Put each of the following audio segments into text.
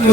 हम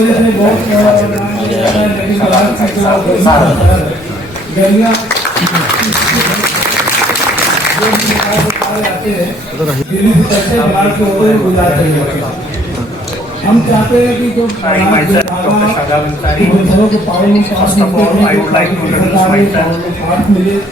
चाहते हैं कि जो I myself, Dr. Shadab Ansari. First of all, I would like to introduce myself.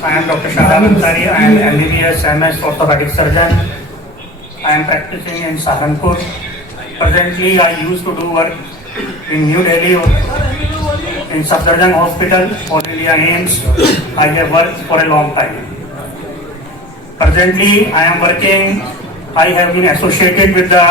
I am Dr. Shadab Ansari. I am MBBS MS orthopedic surgeon. I am practicing in Saharanpur. Presently, I used to do work in New Delhi in Safdarjung Hospital, All India AIMS. I have worked for a long time. Presently, I am working. I have been associated with the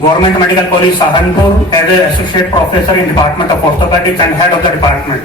Government Medical College Saharanpur as an associate professor in Department of Orthopedics and head of the department.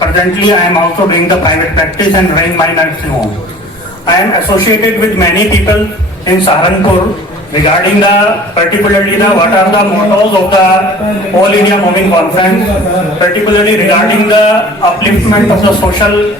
Presently, I am also doing the private practice and running my nursing home. I am associated with many people in Saharanpur regarding particularly what are the mottos of the All India Moving Conference, particularly regarding the upliftment of the social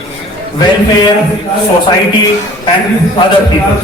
welfare, society and other people.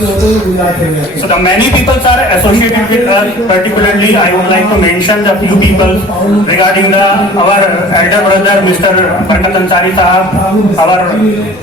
So the many people are associated with us. Particularly, I would like to mention the few people regarding our elder brother, Mr. Barkat Ansari Sahab, our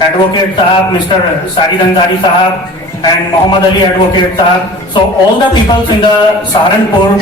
advocate Sahab, Mr. Sajid Ansari Sahab, and Muhammad Ali Advocate Sahab. So all the people in the Saharanpur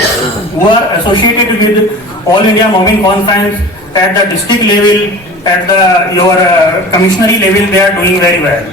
who are associated with All India Moving Conference at the district level, at your commissionary level, they are doing very well.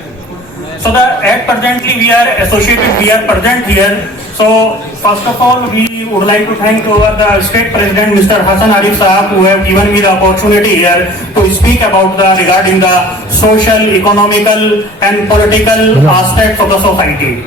So at presently we are associated, we are present here. So first of all, we would like to thank the state president, Mr. Hassan Arif Sahab, who have given me the opportunity here to speak about regarding the social, economical and political aspects of the society.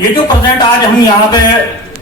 ये जो present आज हम यहाँ पे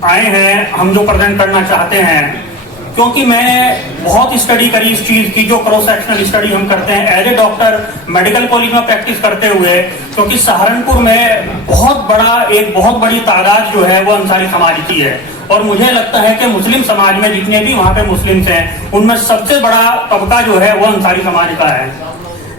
आए हैं, हम जो प्रेजेंट करना चाहते हैं, क्योंकि मैंने बहुत स्टडी करी इस चीज की, जो क्रॉस सेक्शनल स्टडी हम करते हैं as a doctor medical college में प्रैक्टिस करते हुए, क्योंकि सहारनपुर में बहुत बड़ी तादाद जो है वो अंसारी समाज की है, और मुझे लगता है कि मुस्लिम समाज में जितने भी वहाँ पे मुस्लिम्स हैं उनमें सबसे बड़ा तबका जो है वो अंसारी समाज का है।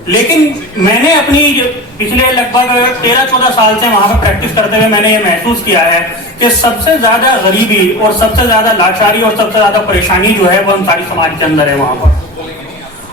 लेकिन मैंने अपनी पिछले लगभग 13-14 साल से वहां पर प्रैक्टिस करते हुए मैंने ये महसूस किया है कि सबसे ज्यादा गरीबी और सबसे ज्यादा लाचारी और सबसे ज्यादा परेशानी जो है वो अंसारी समाज के अंदर है वहां पर।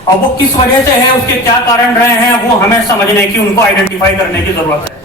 और वो किस वजह से है, उसके क्या कारण रहे हैं, वो हमें समझने की, उनको आइडेंटिफाई करने की जरूरत है।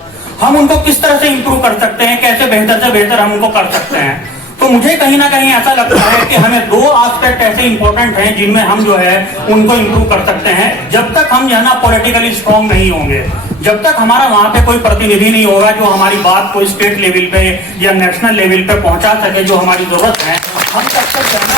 हम उनको किस तरह से इंप्रूव कर सकते हैं, कैसे बेहतर से बेहतर हम उनको कर सकते हैं। तो मुझे कहीं ना कहीं ऐसा लगता है कि हमें दो एस्पेक्ट ऐसे इंपॉर्टेंट हैं जिनमें हम जो है उनको इंप्रूव कर सकते हैं। जब तक हम जो है ना पॉलिटिकली स्ट्रांग नहीं होंगे, जब तक हमारा वहां पे कोई प्रतिनिधि नहीं होगा जो हमारी बात को स्टेट लेवल पे या नेशनल लेवल पे पहुंचा सके, जो हमारी जरूरत है, हम तब तक जाना।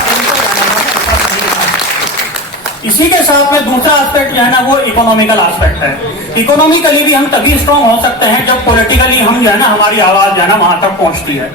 इसी के साथ में दूसरा एस्पेक्ट जो है ना वो इकोनॉमिकल एस्पेक्ट है। इकोनॉमिकली भी हम तभी स्ट्रांग हो सकते हैं जब पॉलिटिकली हम जो है ना हमारी आवाज जो है ना वहां तक पहुंचती है।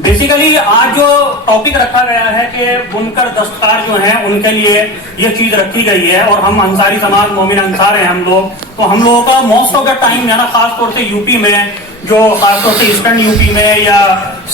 बेसिकली आज जो टॉपिक रखा गया है कि बुनकर दस्तकार जो हैं उनके लिए ये चीज रखी गई है, और हम अंसारी समाज मोमिन अंसार हैं हम लोग, तो हम लोगों का मोस्ट ऑफ द टाइम है ना खास तौर से यूपी में, जो खास तौर से ईस्टर्न यूपी में या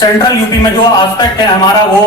सेंट्रल यूपी में जो एस्पेक्ट है हमारा वो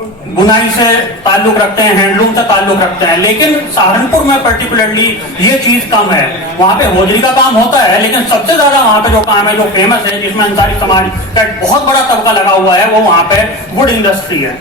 बुनाई से ताल्लुक रखते हैं, हैंडलूम से ताल्लुक रखते हैं। लेकिन सहारनपुर में पर्टिकुलरली ये चीज कम है। वहां पे होजरी का काम होता है, लेकिन सबसे ज्यादा वहां पे जो काम है, जो फेमस है, जिसमें अंसारी समाज का एक बहुत बड़ा तबका लगा हुआ है, वो वहां पे वुड इंडस्ट्री है।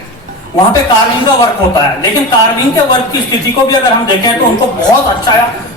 वहां पे कार्विंग का वर्क होता है, लेकिन कार्विंग के वर्क की स्थिति को भी अगर हम देखें तो उनको बहुत अच्छा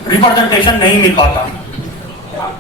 रिप्रेजेंटेशन नहीं मिल पाता।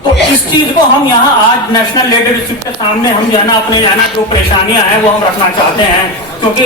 तो इस चीज को हम यहाँ आज नेशनल लीडरशिप के सामने हम जो है ना अपने जो परेशानियां हैं वो हम रखना चाहते हैं, क्योंकि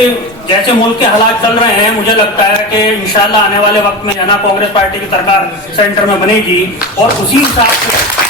जैसे मुल्क के हालात चल रहे हैं, मुझे लगता है कि इंशाल्लाह आने वाले वक्त में है ना कांग्रेस पार्टी की सरकार सेंटर में बनेगी, और उसी हिसाब से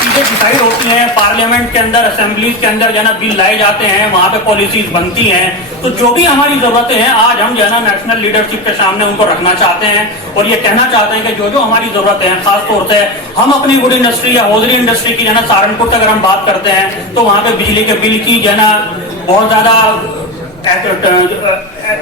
चीजें डिसाइड होती हैं। पार्लियामेंट के अंदर, असेंबलीज के अंदर जो है ना बिल लाए जाते हैं, वहां पे पॉलिसीज बनती हैं। तो जो भी हमारी जरूरतें हैं आज हम जो है ना नेशनल लीडरशिप के सामने उनको रखना चाहते हैं, और ये कहना चाहते हैं कि जो जो हमारी जरूरतें हैं, खास तौर से हम अपनी वुड इंडस्ट्री या होजरी इंडस्ट्री की जो है ना सहारनपुर की अगर हम बात करते हैं तो वहां पे बिजली के बिल की जो है ना बहुत ज्यादा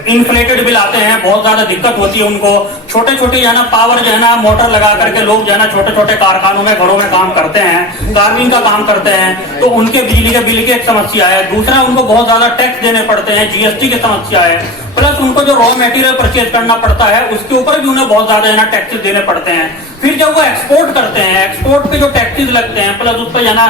इन्फ्लेटेड बिल आते हैं, बहुत ज्यादा दिक्कत होती है उनको। छोटे छोटे जो है ना पावर जो है ना मोटर लगा करके लोग जो है ना छोटे छोटे कारखानों में, घरों में काम करते हैं, कार्विंग का काम करते हैं, तो उनके बिजली के बिल की एक समस्या है। दूसरा, उनको बहुत ज्यादा टैक्स देने पड़ते हैं, जीएसटी की समस्या है, प्लस उनको जो रॉ मटेरियल परचेज करना पड़ता है उसके ऊपर भी उन्हें बहुत ज्यादा है ना टैक्सेस देने पड़ते हैं। फिर जब वो एक्सपोर्ट करते हैं, एक्सपोर्ट पे जो टैक्सेस लगते हैं प्लस उस पर जो है ना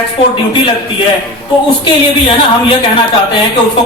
एक्सपोर्ट ड्यूटी लगती है, तो उसके लिए भी जो है ना हम ये कहना चाहते हैं कि उसको